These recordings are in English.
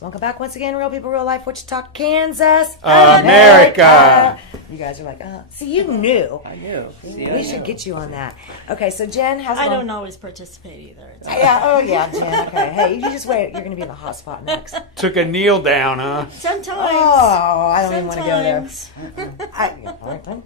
Welcome back once again, Real People, Real Life, Wichita, Kansas, America. You guys are like, see, you knew. I knew. We should get you on that. Okay, so Jen has. I don't always participate either. Yeah, Jen. Okay, hey, you just wait. You're going to be in the hot spot next. Took a kneel down, huh? Sometimes. Oh, I don't even want to go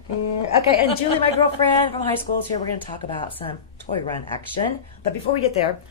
there. Okay, and Julie, my girlfriend from high school, is here. We're going to talk about some toy run action. But before we get there,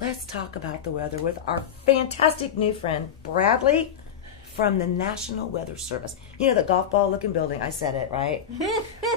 let's talk about the weather with our fantastic new friend, Bradley, from the National Weather Service. You know, the golf ball looking building. I said it, right?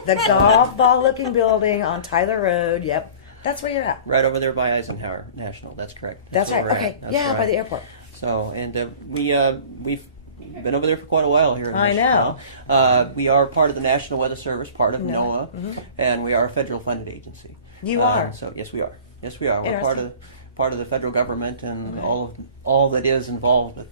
The golf ball looking building on Tyler Road. Yep. That's where you're at. Right over there by Eisenhower National. That's correct. That's right. where we're Okay. at. That's Yeah, right. by the airport. So, and we've been over there for quite a while here in I Wichita. know. We are part of the National Weather Service, part of NOAA, and we are a federal funded agency. You are? So yes, we are. Yes, we are. We're Interesting. part of the federal government and all that is involved with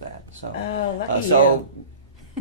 that. So, lucky so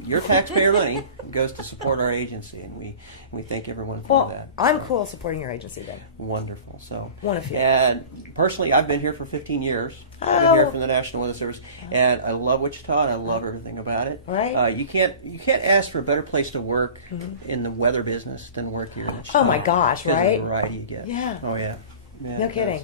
your taxpayer money goes to support our agency, and we thank everyone for that. I'm cool supporting your agency then. Wonderful. So One of you. And personally, I've been here for 15 years. I've been here from the National Weather Service, and I love Wichita, and I love everything about it. Right. You can't ask for a better place to work in the weather business than work here in Wichita. Oh my gosh, Because right? of the variety you get. Yeah. Oh yeah. No kidding.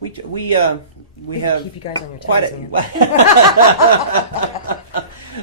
We have keep you guys on your toes, quite man.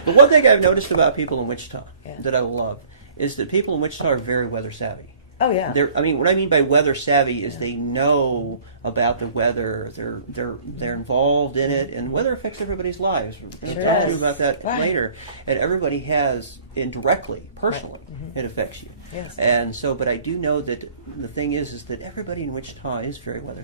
But one thing I've noticed about people in Wichita Yeah. that I love is that people in Wichita are very weather savvy. Oh yeah. What I mean by weather savvy is they know about the weather. They're involved in it, and weather affects everybody's lives. We're going to talk to you about that later. And everybody has indirectly, personally, it affects you. Yes. And so, but I do know that the thing is that everybody in Wichita is very weather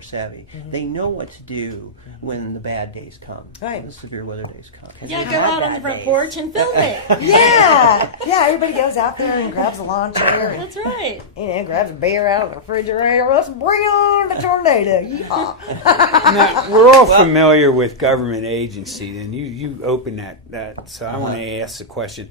savvy. They know what to do when the bad days come, Right. when the severe weather days come. Yeah, go out on the front porch and film it. Yeah. Everybody goes out there and grabs a lawn chair and That's right. grabs a beer out of the refrigerator. Let's bring on the tornado. Yeehaw. Now, we're all familiar with government agency, and you open that. So I want to ask the question.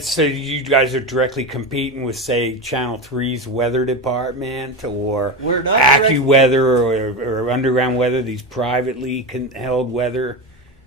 So you guys are directly competing with, say, Channel 3's weather department, or We're not AccuWeather, or Underground Weather, these privately held weather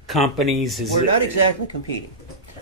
companies? We're not exactly competing.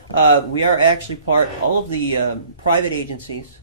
We are actually all of the private agencies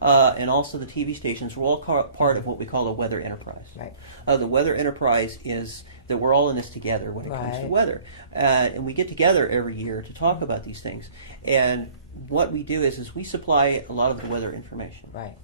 and also the TV stations. We're all part of what we call a weather enterprise. Right. The weather enterprise is that we're all in this together when it comes to Right. weather. And we get together every year to talk about these things. And what we do is we supply a lot of the weather information. Right.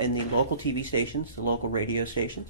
In the local TV stations, the local radio stations,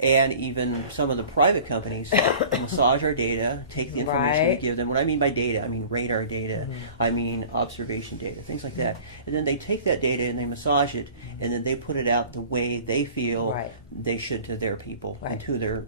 and even some of the private companies massage our data, take the information we Right. give them. What I mean by data, I mean radar data, I mean observation data, things like that. And then they take that data and they massage it, and then they put it out the way they feel Right. they should to their people Right. and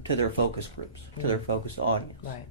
to their focus groups, to their focused audience. Right.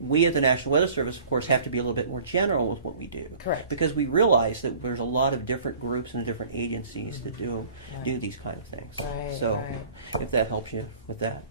We at the National Weather Service, of course, have to be a little bit more general with what we do. Correct. Because we realize that there's a lot of different groups and different agencies that do these kind of things. Right, So, right. if that helps you with that.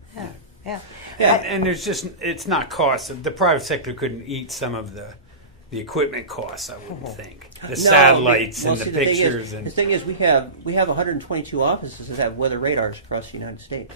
Yeah. And there's it's not cost. The private sector couldn't eat some of the equipment costs, I wouldn't think. The satellites and the see, pictures. The thing is, we have 122 offices that have weather radars across the United States.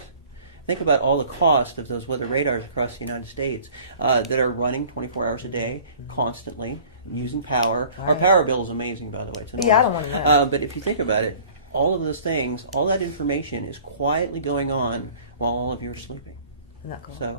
Think about all the cost of those weather radars across the United States that are running 24 hours a day, constantly, using power. Our power bill is amazing, by the way. It's Yeah, I don't want to know. but if you think about it, all of those things, all that information is quietly going on while all of you are sleeping. Isn't that cool? So,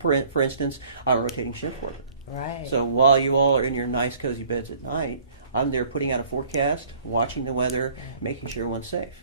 for instance, I'm a rotating shift worker. Right. So while you all are in your nice, cozy beds at night, I'm there putting out a forecast, watching the weather, making sure everyone's safe.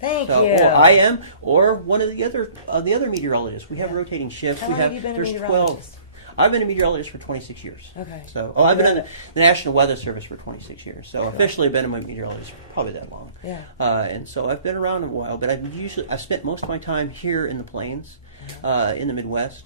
Thank So, you. or I am, or one of the other meteorologists. We have rotating shifts. How long have you been a there's meteorologist? 12. I've been a meteorologist for 26 years. Okay. So, I've been in the National Weather Service for 26 years. So, officially, I've been a meteorologist for probably that long. Yeah. And so, I've been around a while, but I've spent most of my time here in the plains, in the Midwest,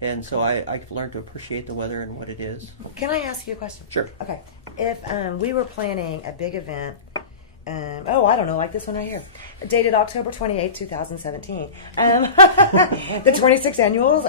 and so I've learned to appreciate the weather and what it is. Can I ask you a question? Sure. Okay. If we were planning a big event, I don't know, like this one right here, dated October 28, 2017, the 26th annual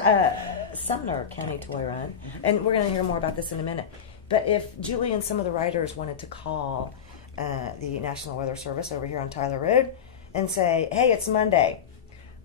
Sumner County Toy Run, and we're going to hear more about this in a minute. But if Julie and some of the writers wanted to call the National Weather Service over here on Tyler Road and say, hey, it's Monday.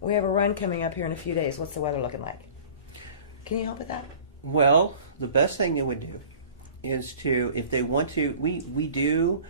We have a run coming up here in a few days. What's the weather looking like? Can you help with that? Well, the best thing they would do is to, if they want to, we do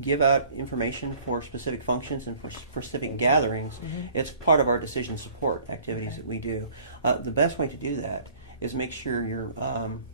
give out information for specific functions and for specific gatherings. It's part of our decision support activities that we do. The best way to do that is make sure your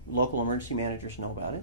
local emergency managers know about it.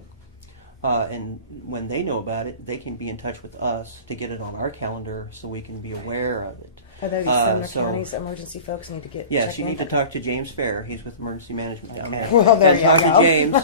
And when they know about it, they can be in touch with us to get it on our calendar so we can be aware of it. Are those Sumner County's emergency folks need to get Yes, checked you in? need to talk to James Fair. He's with Emergency Management down there. Well, there and you talk go. to James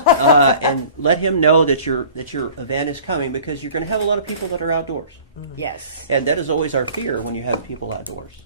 and let him know that your event is coming, because you're going to have a lot of people that are outdoors. Yes. And that is always our fear when you have people outdoors.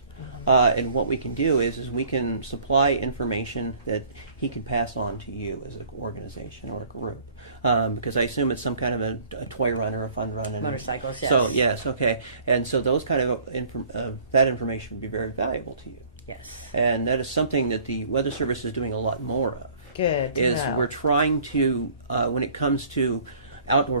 And what we can do is we can supply information that he can pass on to you as an organization or a group. Because I assume it's some kind of a toy run or a fun run. And Motorcycles, yes. So, yes, okay. And so those kind of that information would be very valuable to you. Yes. And that is something that the Weather Service is doing a lot more of. Good to Is know. we're trying to, when it comes to outdoor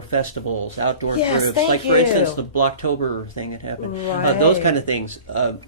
festivals, outdoor Yes, groups, thank like for you. instance the Blocktober thing that happened, those kind of things.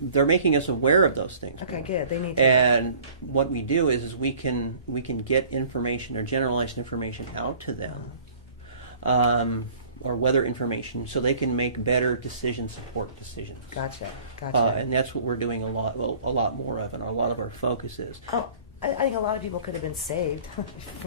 They're making us aware of those things. Okay, good. They need to. And what we do is we can get information or generalized information out to them, or weather information, so they can make better decision support decisions. Gotcha. And that's what we're doing a lot more of, and a lot of our focus is. Oh, I think a lot of people could have been saved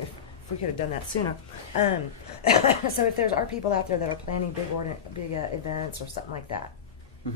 if we could have done that sooner. So if there are people out there that are planning big events or something like that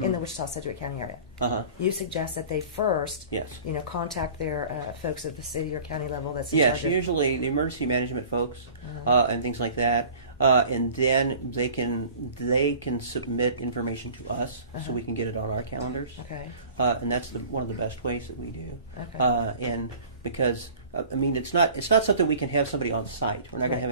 in the Wichita-Sedgwick County area, you suggest that they first, Yes. contact their folks at the city or county level that's in Yes, charge of. usually the emergency management folks and things like that, and then they can submit information to us so we can get it on our calendars. Okay. And that's one of the best ways that we do. Okay. And because it's not something we can have somebody on site. We're not going to have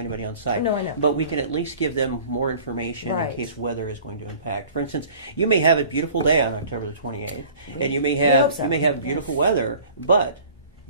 anybody on site. No, I know. But we can at least give them more information Right. in case weather is going to impact. For instance, you may have a beautiful day on October the 28th, and you may hope have so. beautiful weather, but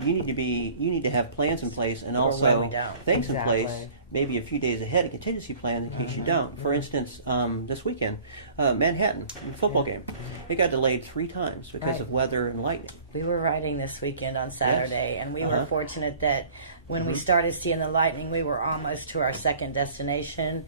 you need to have plans in place and when also we don't. things in Exactly. place, maybe a few days ahead, a contingency plan in case you don't. For instance, this weekend, Manhattan, the football game, it got delayed 3 times because Right. of weather and lightning. We were riding this weekend on Saturday, and we were fortunate that when we started seeing the lightning, we were almost to our second destination.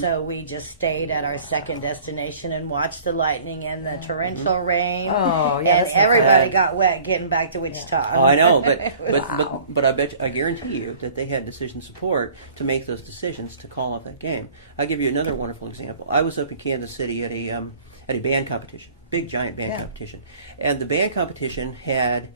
So we just stayed at our second destination and watched the lightning and the torrential rain. Oh, yeah, and that's not everybody bad. got wet getting back to Wichita. Oh, I know, but Wow. but I guarantee you that they had decision support to make those decisions to call off that game. I'll give you another wonderful example. I was up in Kansas City at a band competition, big giant band competition, and the band competition had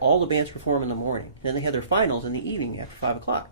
all the bands perform in the morning. Then they had their finals in the evening after 5:00.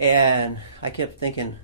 And I kept thinking,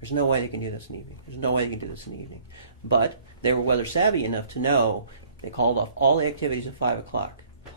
there's no way they can do this in the evening. There's no way they can do this in the evening. But they were weather savvy enough to know they called off all the activities at 5:00.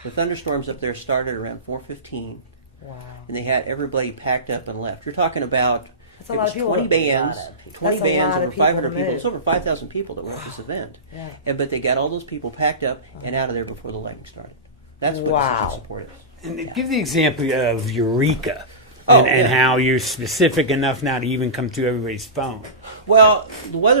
The thunderstorms up there started around 4:15, Wow. and they had everybody packed up and left. You're talking about That's a lot of people. 20 bands, That's a 20 lot bands, of over people 500 to people. move. It's over 5,000 people that were at this event. Yeah. But they got all those people packed up and out of there before the lightning started. That's what Wow. decision support is. And give the example of Eureka Oh, and yeah. how you're specific enough now to even come to everybody's phone. Well, the Weather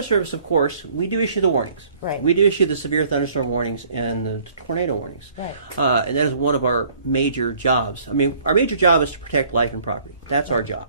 Service, of course, we do issue the warnings. Right. We do issue the severe thunderstorm warnings and the tornado warnings. Right. And that is one of our major jobs. I mean, our major job is to protect life and property. That's our job.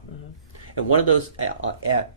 And one of those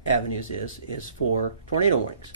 avenues is for tornado warnings.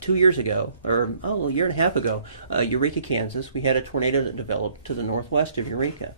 2 years ago, or a year and a half ago, Eureka, Kansas, we had a tornado that developed to the northwest of Eureka.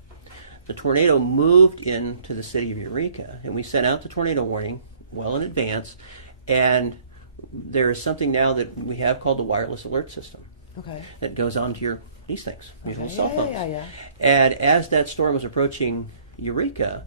The tornado moved into the city of Eureka, and we sent out the tornado warning well in advance. And there is something now that we have called the wireless alert system Okay. that goes onto these things, your Okay. cell Yeah, phones. yeah. And as that storm was approaching Eureka,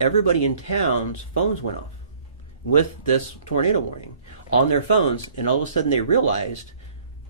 everybody in town's phones went off with this tornado warning on their phones, and all of a sudden they realized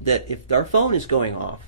that if their phone is going off,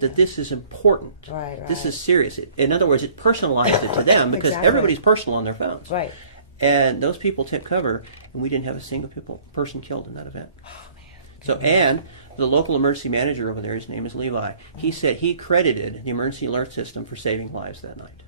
that this is important. Right, This right. is serious. In other words, it personalized it to them because Exactly. everybody's personal on their phones. Right. And those people took cover, and we didn't have a single person killed in that event. Oh man. So, and the local emergency manager over there, his name is Levi, he said he credited the emergency alert system for saving lives that night.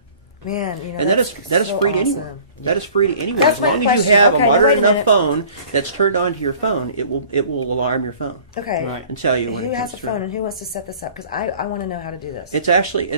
Man, you know, And that is so free to anyone. awesome. That is free to anyone. That's As my long as you question. have Okay, a now wait modern a enough minute. phone that's turned onto your phone, it will alarm your phone Okay. Right. and tell you when Who it has comes a through. phone and who wants to set this up? Because I want to know how to do this. It's actually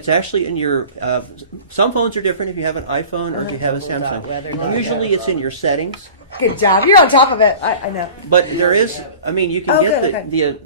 in your. Some phones are different if you have an iPhone or if you have a Weather. Samsung. Usually, it's in your settings. Good job. You're on top of it. I know. But there is. I mean, you can Oh, get good, okay.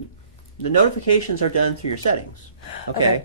the notifications are done through your settings. Okay. Okay.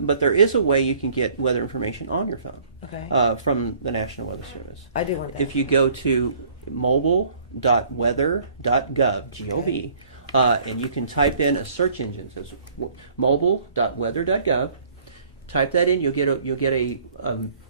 But there is a way you can get weather information on your phone. Okay. From the National Weather Service. I do want that. If you go to mobile.weather.gov, G-O-V, and you can type in a search engine. It says mobile.weather.gov. Type that in, you'll get a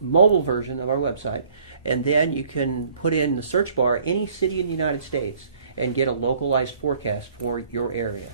mobile version of our website, and then you can put in the search bar any city in the United States and get a localized forecast for your area.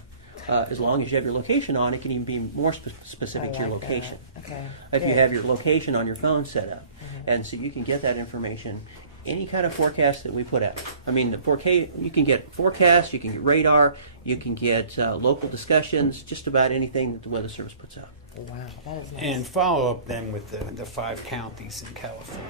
As long as you have your location on, it can even be more specific to your like that. location. Okay. If you Good. have your location on your phone set up. And so you can get that information, any kind of forecast that we put out. I mean, the 4K, you can get forecasts, you can get radar, you can get local discussions, just about anything that the Weather Service puts out. Wow, that is nice. And follow up then with the 5 counties in California.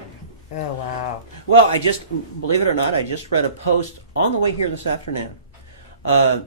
Oh, wow. Well, believe it or not, I just read a post on the way here this afternoon.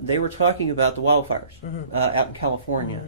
They were talking about the wildfires out in California.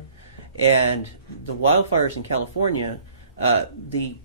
And the wildfires in California, the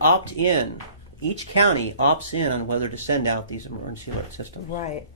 opt-in, each county opts in on whether to send out these emergency alert systems. Right.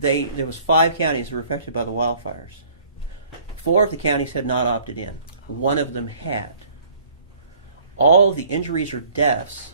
There was 5 counties that were affected by the wildfires. 4 of the counties had not opted in. 1 of them had. All of the injuries or deaths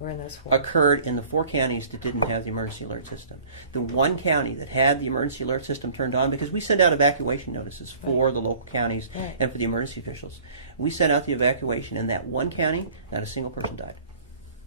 We're in those 4. occurred in the 4 counties that didn't have the emergency alert system. The 1 county that had the emergency alert system turned on, because we send out evacuation notices for the local counties and for the emergency officials. We sent out the evacuation, and that 1 county, not a single person died.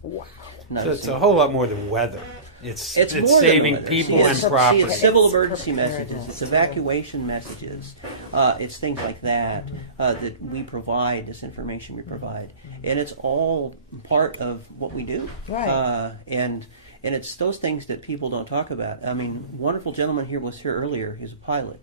Wow. Not So a it's a single. whole lot more than weather. It's It's more than saving weather. people See, and it's- property. It's civil It's emergency preparedness. messages. It's evacuation messages. It's things like that that we provide. This information we provide, and it's all part of what we do. Right. And it's those things that people don't talk about. I mean, wonderful gentleman here was here earlier. He's a pilot,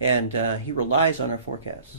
and he relies on our forecasts.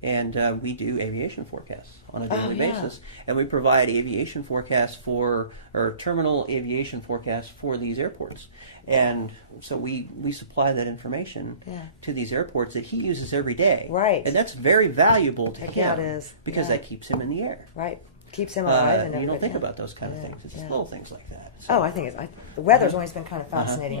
And we do aviation forecasts on a daily yeah. basis, and we provide aviation forecasts or terminal aviation forecasts for these airports. And so we supply that information to these airports that he uses every day. Right. And that's very valuable to Heck him yeah, it is. because Yeah. that keeps him in the air. Right. Keeps him alive. And You don't think yeah. about those kind of things. It's just little things like that. Oh, I think the weather's always been kind of fascinating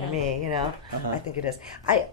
Yeah. to me. You know, I think it is.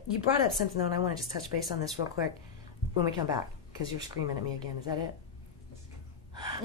You brought up something though, and I want to just touch base on this real quick when we come back because you're screaming at me again. Is that it?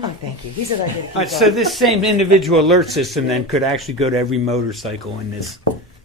Oh, thank you. He said I did. So this same individual alert system then could actually go to every motorcycle in this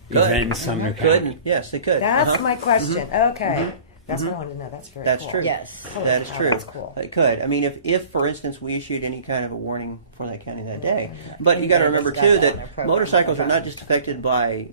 event in Sumner County. Could. Yes, they could. That's my question. Okay, that's what I wanted to know. That's very. That's cool. true. Yes. Holy That is cow, true. That's cool. It could. I mean, if for instance we issued any kind of a warning for that county that day, but you got to remember too that motorcycles are not just affected by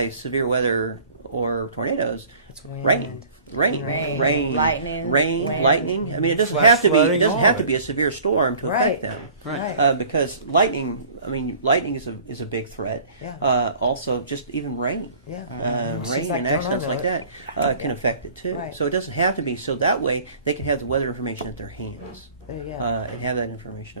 severe weather or tornadoes. It's wind. Rain, lightning, wind. lightning. I mean, it doesn't Flash have to be. flooding, It doesn't all have of to it. be a severe storm to Right. affect them. Right. Because lightning. I mean, lightning is a big threat. Yeah. Also, just even rain. Yeah. Rain She's like, and "Don't accidents know like it." that can affect it too. Right. So it doesn't have to be. So that way they can have the weather information at their hands There you go. and have that information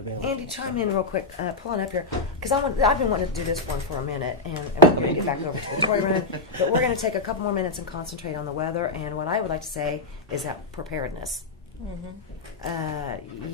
available. Andy, chime in real quick. Pull on up here because I've been wanting to do this one for a minute, and we're going to get back over to the toy run. But we're going to take a couple more minutes and concentrate on the weather. And what I would like to say is that preparedness.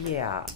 Yeah,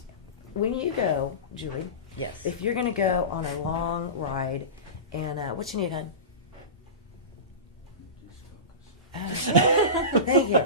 when you go, Julie. Yes. If you're going to go on a long ride, and what you need, hon? Thank you.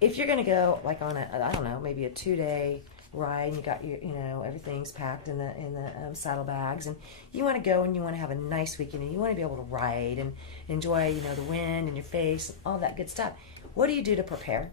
If you're going to go like on I don't know, maybe a 2-day ride, and you got everything's packed in the saddlebags, and you want to go and you want to have a nice weekend, and you want to be able to ride and enjoy the wind in your face, all that good stuff. What do you do to prepare?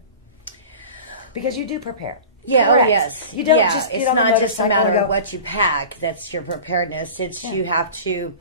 Because you do prepare. Yeah, Correct. oh yes. You don't Yeah, just get it's on the not just a motorcycle matter and go. of what you pack. That's your preparedness. It's you have to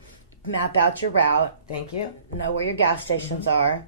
map out your route, Thank you. know where your gas stations are,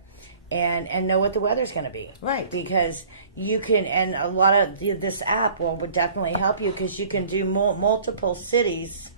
and know what the weather's going to be. Right. Because you can, and a lot of this app would definitely help you because you can do multiple cities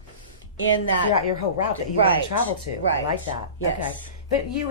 in that. Throughout your whole route that you want Right. to travel to. I Right. like that. Yes. Okay. But you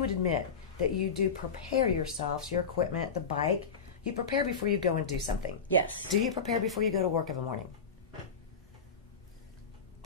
would admit that you do prepare yourself, so your equipment, the bike, You prepare before you go and do something. Yes. Do you prepare before you go to work in the morning?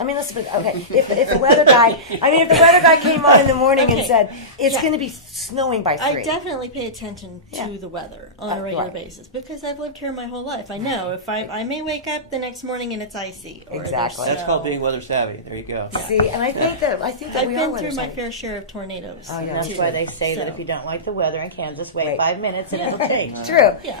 I mean, let's okay. If the weather guy, if the weather guy came on in the morning and said it's going to be snowing by 3. I definitely pay attention to the weather on a regular basis because I've lived here my whole life. I know if I may wake up the next morning and it's icy. Or Exactly. That's called being weather savvy. There you go. Yeah. See, and I think that I've we are been through my weather-savvy. fair share of tornadoes. Oh, yeah. That's too. why they say that So- if you don't like the weather in Kansas, wait Wait. 5 minutes and it'll change. True. Yeah.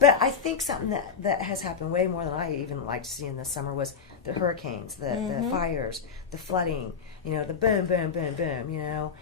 But I think something that has happened way more than I even liked to see in this summer was the hurricanes, the fires, the flooding, the boom, boom, boom, boom,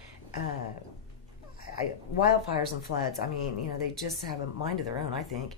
wildfires and floods. I mean, they just have a mind of their own, I think.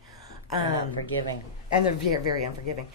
Forgiving. And they're very, very unforgiving.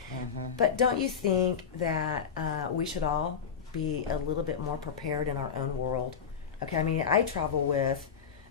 But don't you think that we should all be a little bit more prepared in our own world? Okay, I travel with,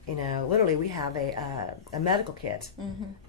literally we have a medical kit,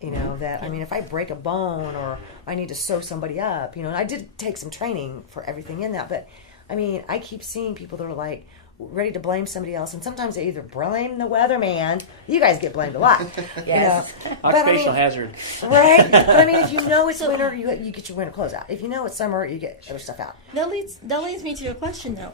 that, if I break a bone or I need to sew somebody up, and I did take some training for everything in that, but, I keep seeing people that are like, ready to blame somebody else, and sometimes they either blame the weatherman. You guys get blamed a lot, Yes. Occupational hazard. right? But if you know it's winter, you get your winter clothes out. If you know it's summer, you get other stuff out. That leads me to a question though.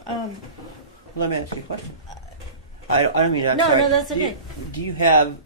Let me ask you a question. I'm No, sorry. that's okay. Do you have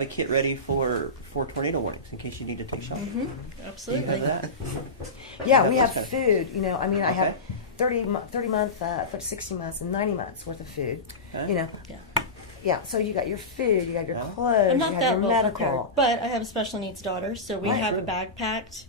a kit ready for tornado warnings in case you need to take shelter? Do you Absolutely. have that? Yeah, we Yeah, have that's food. I have Okay. 30 month, 60 months, and 90 months worth of food. Okay. Yeah. Yeah. So you got your food, you got your Yeah. clothes, I'm you not have that your well medical. prepared, but I have a special needs daughter, so we Right. have a bag packed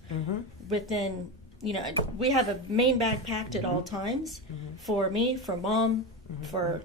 within. We have a main bag packed at all times for me, for mom, for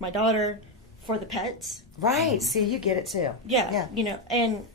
my daughter, for the pets. Right. See, you get it too. Yeah, and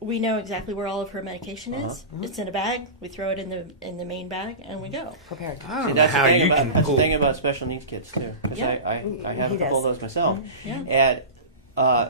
we know exactly where all of her medication is. Mm-hmm. It's in a bag. We throw it in the main bag, and we go. Prepared. I don't See, know that's how the thing you about, can that's the pull. thing about special needs kids too, because Yeah. I have He a couple does. of those myself. Yeah. And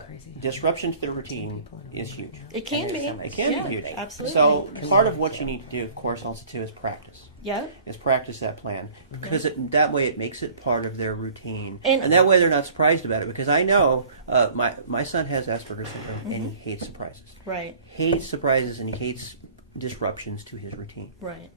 Crazy. disruption to the routine is huge. It can be. It can Yeah, be huge. absolutely. So part of what you need to do, of course, also too, is practice. Yeah. Is practice that plan because that way it makes it part of their routine, And- and that way they're not surprised about it. Because I know my son has Asperger's syndrome and he hates surprises. Right. Hates surprises and he hates disruptions to his routine. Right.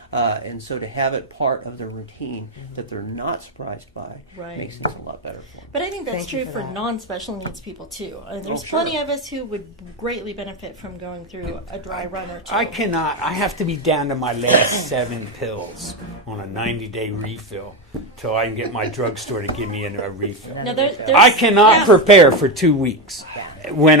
And so to have it part of their routine that they're not surprised by Right. makes things a lot better for them. But I think that's Thank you true for for that. non-special needs people too. There's sure. plenty of us who would greatly benefit from going through a dry run or two. I cannot. I have to be down to my last 7 pills on a 90-day refill till I can get my drugstore to give me a refill. Now, there's, I cannot yeah. prepare for 2 weeks when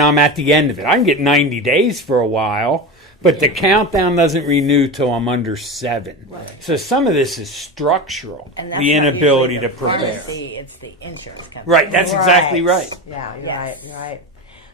I'm at the end of it. I can get 90 days for a while, but the countdown doesn't renew till I'm under 7. Right. So some of this is structural, And that's the not inability usually to the prepare. pharmacy, it's the insurance company. Right, that's exactly right. Yeah, you're Yes. right. You're right.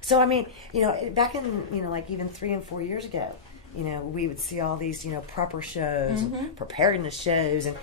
So back in like even 3 and 4 years ago, we would see all these prepper shows, preparedness shows, and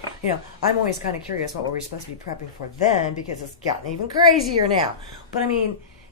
I'm always kind of curious what were we supposed to be prepping for then because it's gotten even crazier now. But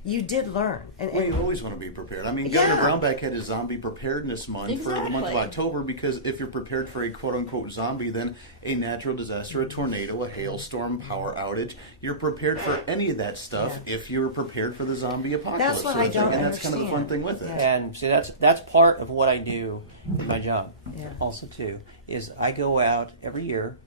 you did learn, and Well, you always want to be prepared. Governor Yeah. Brownback had a zombie preparedness month for the month of Exactly. October because if you're prepared for a quote-unquote zombie, then a natural disaster, a tornado, a hailstorm, power outage, you're prepared for any of that stuff if you're prepared for the zombie apocalypse. That's what sort I of thing. don't And that's kind of the fun understand. thing with it. Yeah. And see, that's part of what I do in my job. Yeah. Also, too, is I go out every year.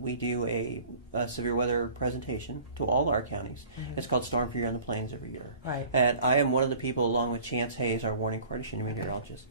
We do a severe weather presentation to all our counties. It's called Storm Fury on the Plains every year. Right. And I am one of the people, along with Chance Hayes, our warning coordination meteorologist,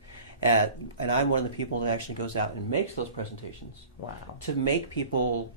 and I'm one of the people that actually goes out and makes those presentations wow. to make people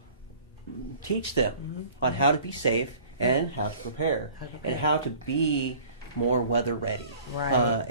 teach them on how to be safe and how to prepare, and how to be more weather ready. Right.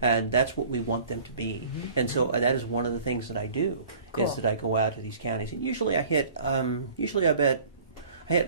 And that's what we want them to be. And so that is one of the things that I do Cool. is that I go out to these counties, and usually I hit.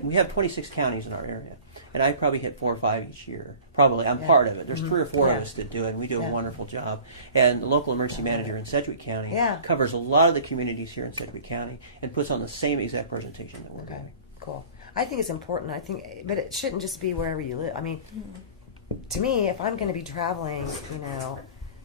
We have 26 counties in our area, and I probably hit 4 or 5 each year. Probably, I'm Yeah. part of it. There's 3 or 4 Yeah. of us that do it, and we do Yeah. a wonderful job. And the local emergency manager in Sedgwick County Yeah. covers a lot of the communities here in Sedgwick County and puts on the same exact presentation that we're Okay, doing. cool. I think it's important. But it shouldn't just be wherever you live. To me, if I'm going to be traveling,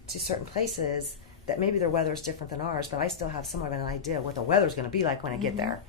to certain places that maybe their weather is different than ours, but I still have somewhat of an idea what the weather's going to be like when I get there.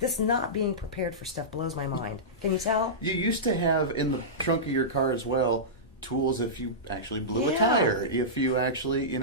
This not being prepared for stuff blows my mind. Can you tell? You used to have in the trunk of your car as well tools if you actually blew a Yeah. tire, if you actually,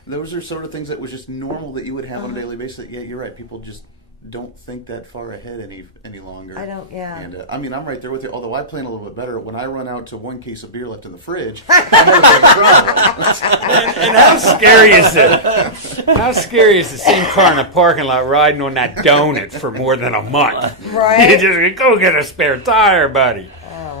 those are sort of things that was just normal that you would have on a daily basis. Yeah, you're right. People just don't think that far ahead any longer. I don't, yeah. And I'm right there with you. Although I plan a little bit better. When I run out to one case of beer left in the fridge, I'm going to trouble. And how scary is it? How scary is the same car in a parking lot riding on that donut for more than a month? Right. You just go get a spare tire, buddy. Oh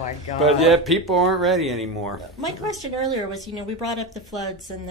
my God. But yeah, people aren't ready anymore. My question earlier was, we brought up the floods and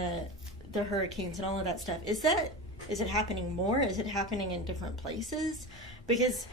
the hurricanes and all of that stuff. Is it happening more? Is it happening in different places? Because,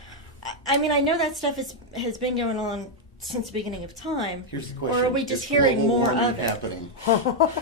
I know that stuff has been going on since the beginning of time. Here's the question. Or are we just Is hearing global more warming of it? happening?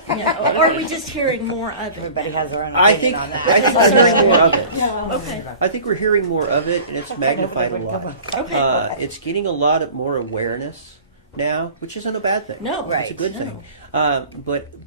Yeah. Or are we just hearing more of it? Everybody has their own I opinion think on that. we're hearing more of it. Okay. I think we're hearing more of it, and it's magnified a lot. Okay. It's getting a lot more awareness now, which isn't a bad thing. No. It's a Right. good No. thing. But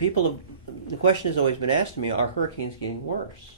the question has always been asked to me: are hurricanes getting worse?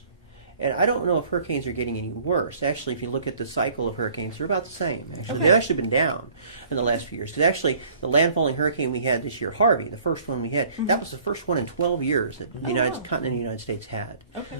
And I don't know if hurricanes are getting any worse. Actually, if you look at the cycle of hurricanes, they're about the same. Actually, Okay. they've actually been down in the last few years. Because actually, the landfalling hurricane we had this year, Harvey, the first one we had, that was the first one in 12 years that the continental United States had. Okay.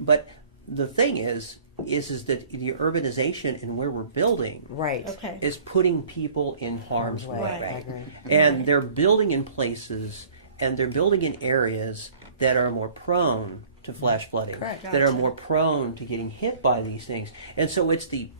But the thing is that the urbanization and where we're building Right. Okay. is putting people in harm's way. Right. I agree. And they're building in places and they're building in areas that are more prone to flash flooding, Correct. that are Gotcha. more prone to getting hit by these things. And so it's the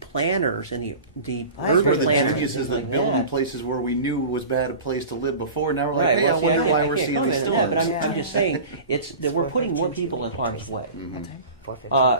planners and the I Where urban the planners genius is and that things building like that. places where we knew was bad a place to live before. Now we're like, Right. hey, Well, I see, wonder can't- why we're can't seeing these comment on that, storms. but I'm just saying it's that we're putting more people in harm's way. Mm-hmm.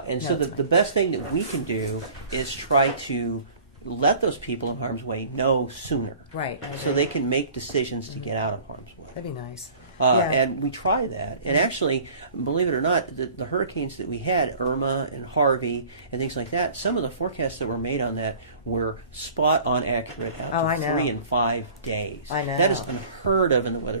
And so the best thing that we can do is try to let those people in harm's way know sooner. Right. I So agree. they can make decisions to get out of harm's way. That'd be nice. Yeah. And we try that. And actually, believe it or not, the hurricanes that we had, Irma and Harvey and things like that, some of the forecasts that were made on that were spot on accurate out Oh, to I know. 3 and 5 days. I know. That is unheard of in the weather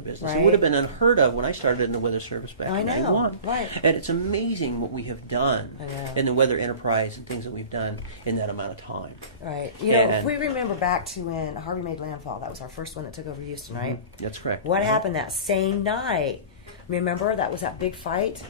business. It Right. would have been unheard of when I started in the weather service back I in know. 91. Right. And it's amazing what we have done I know. in the weather enterprise and things that we've done in that amount of time. Right. You know, if And- we remember back to when Harvey made landfall, that was our first one that took over Houston, right? That's correct. What happened that same night? Remember, that was that big fight?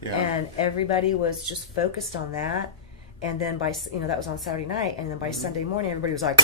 Yeah. And everybody was just focused on that. And then that was on Saturday night. And then by Sunday morning, everybody was like,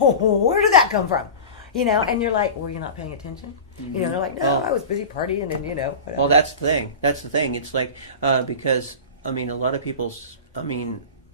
oh, where did that come from? And you're like, well, you're not paying attention? They're like, no, I was busy partying and, whatever. Well, that's the thing. That's the thing. It's like because a lot of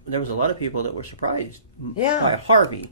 there was a lot of people that were surprised Yeah. by Harvey,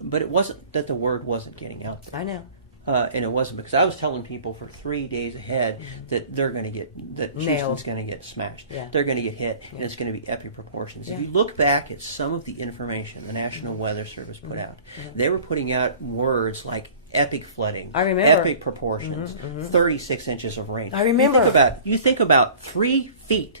but it wasn't that the word wasn't getting out there. I know. And it wasn't because I was telling people for 3 days ahead that they're going to that Nailed. Houston's going to get smashed. Yeah. They're going to get hit, and it's going to be epic proportions. Yeah. If you look back at some of the information the National Weather Service put out, they were putting out words like epic flooding, I remember. epic proportions, 36 inches of rain. I remember. You think about 3 feet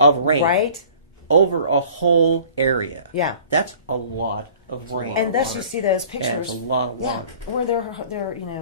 of rain Right? over a whole area. Yeah. That's a lot of rain. And thus you see those Yeah, pictures. it's a lot of water. Where they're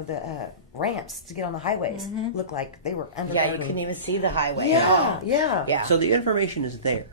the ramps to get on the highways look like they were under. Yeah, you couldn't even see the highway at Yeah, all. yeah. Yeah. So the information is there,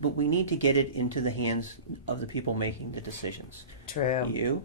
but we need to get it into the hands of the people making the decisions. True. You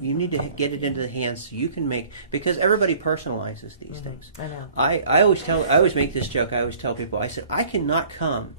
need to get it into the hands so you can make, because everybody personalizes these things. I know. I always make this joke. I always tell people, I said, I cannot come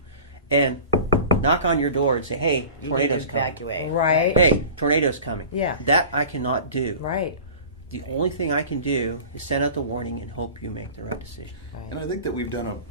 and knock on your door and say, hey, You need to tornado's coming. evacuate. Right. Hey, tornado's coming. Yeah. That I cannot do. Right. The only thing I can do is send out the warning and hope you make the right decision. And I think that we've done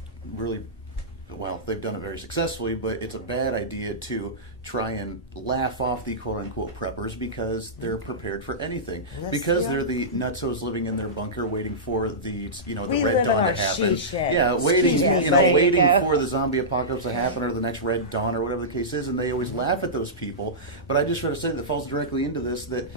they've done it very successfully, but it's a bad idea to try and laugh off the quote-unquote preppers because they're prepared for anything. Because they're the nutsos living in their bunker waiting for the We red live in dawn our to happen. she shed. Yeah, waiting, She shed. There you waiting go. for the zombie apocalypse to happen or the next red dawn or whatever the case is, and they always laugh at those people. But I just try to say that falls directly into this that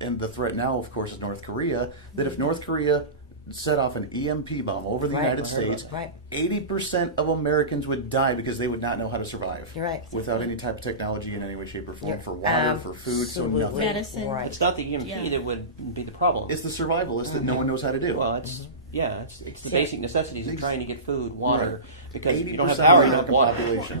and the threat now, of course, is North Korea. That if North Korea set off an EMP bomb over the Right, United I heard about States, that. Right. 80% of Americans would die because they would not know how to survive. You're right. Without any type of technology in any way, shape, or form, You're for water, for food, so absolutely nothing. Medicine. Right. It's not the EMP Yeah. that would be the problem. It's the survivalist that no one knows how to do. Well, it's Yeah, it's the So- basic necessities of trying to get food, water, because if you don't have 80% power, of you the don't have American water. population.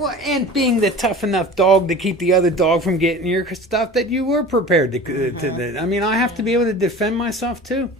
Well, and being the tough enough dog to keep the other dog from getting your stuff that you were prepared to I mean, I have to be able to defend myself too.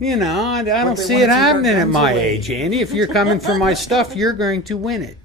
You know, I don't they see wanna it take our happening at guns my away. age, Andy. If you're coming for my stuff, you're going to win it.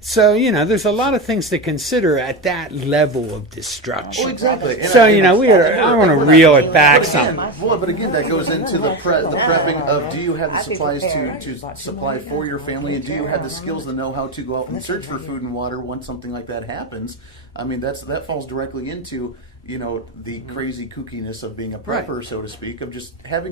So, you know, there's a lot of things to consider at that level of destruction. Oh, exactly. And So, I- you know, I want to reel it back But some. again, that goes into the prepping of, do you have the I'd be supplies prepared. to But supply you know, for your family, and do you have the skills to know how to go out and This search is for right food and water once something like that happens? I mean, that falls directly into, you know, the crazy kookiness of being a prepper, so to speak, of just having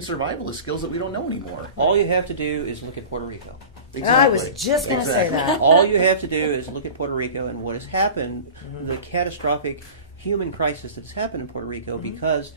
survivalist skills that we don't know anymore. All you have to do is look at Puerto Rico. I was just going to say that. All you have to do is look at Puerto Rico and what has happened, the catastrophic human crisis that's happened in Puerto Rico because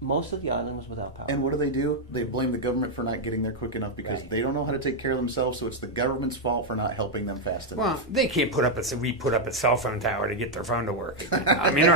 most of the island was without power. And what do? They blame the government for not getting there quick enough because they don't know how to take care of themselves, so it's the government's fault for not helping them fast enough. Well, they can't put up a cell phone tower to get their phone to work. I mean,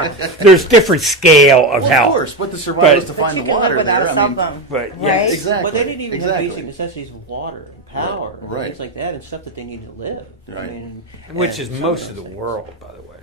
there's different scale of Well, help. of course, but the survivors to But find you the can live water without there. a I cell mean, phone. But yeah, Right? exactly. But they didn't even exactly. have basic necessities of water and power and Right. things like that and stuff that they need to live. I Right. mean, which and is some most of those the things. world, by the way.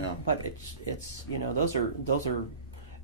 Yeah. But it's you know those are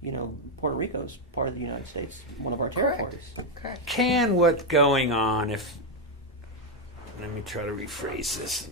you know Puerto Rico's part of the United States, one of our territories. Correct. Can what's going on if let me try to rephrase this.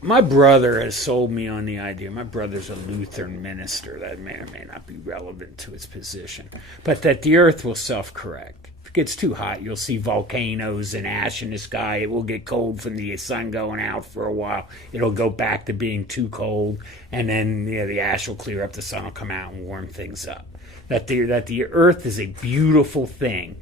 My brother has sold me on the idea. My brother's a Lutheran minister. That may or may not be relevant to his position. But that the earth will self-correct. If it gets too hot, you'll see volcanoes and ash in the sky. It will get cold from the sun going out for a while. It'll go back to being too cold. And then the ash will clear up. The sun will come out and warm things up. That the earth is a beautiful thing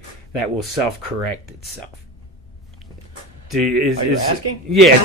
that will self-correct itself. Are you asking? Yeah.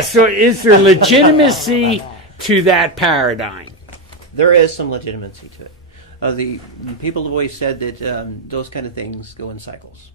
So is there legitimacy to that paradigm? There is some legitimacy to it. The people have always said that those kind of things go in cycles,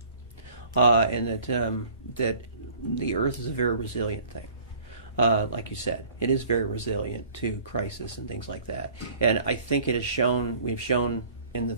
and that the Earth is a very resilient thing. Like you said, it is very resilient to crisis and things like that. And I think it has shown. We've shown in the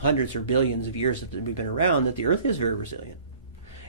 hundreds or billions of years that we've been around that the Earth is very resilient.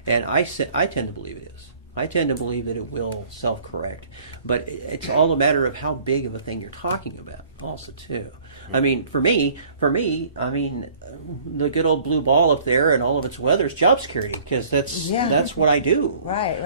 And I tend to believe it is. I tend to believe that it will self-correct. But it's all a matter of how big of a thing you're talking about also, too. I mean, for me, the good old blue ball up there and all of its weather is job security because that's what I do. Right.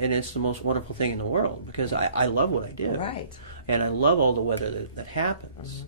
And it's the most wonderful thing in the world because I love what I do. Right. And I love all the weather that happens.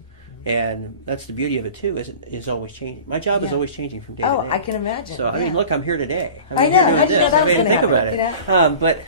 And that's the beauty of it too. Is always changing. My job is always changing from day to Oh, day. I can imagine. So I mean, look, I'm here today. I I'm know. here doing I didn't know this. that I was mean, gonna think about happen, it.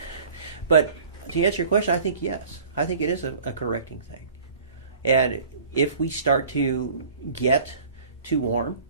But to answer your question, I think yes. I think it is a correcting thing. And if we start to get too warm,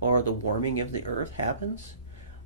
or the warming of the Earth happens,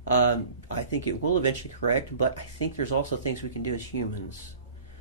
I think it will eventually correct. But I think there's also things we can do as humans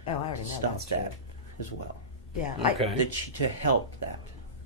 Oh, I already to know stop that's true. that as well. Yeah. Okay. To help that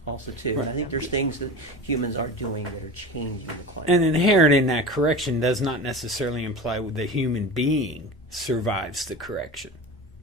also too. And I think there's things that humans are doing that are changing the climate. And inherent in that correction does not necessarily imply the human being survives the correction.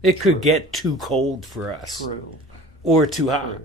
It could get too cold for us. True. Or too hot.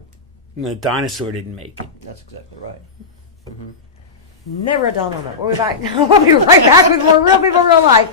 And the dinosaur didn't make it. That's exactly right. Never a dull moment. We'll be back. We'll be right back with more Real People, Real Life.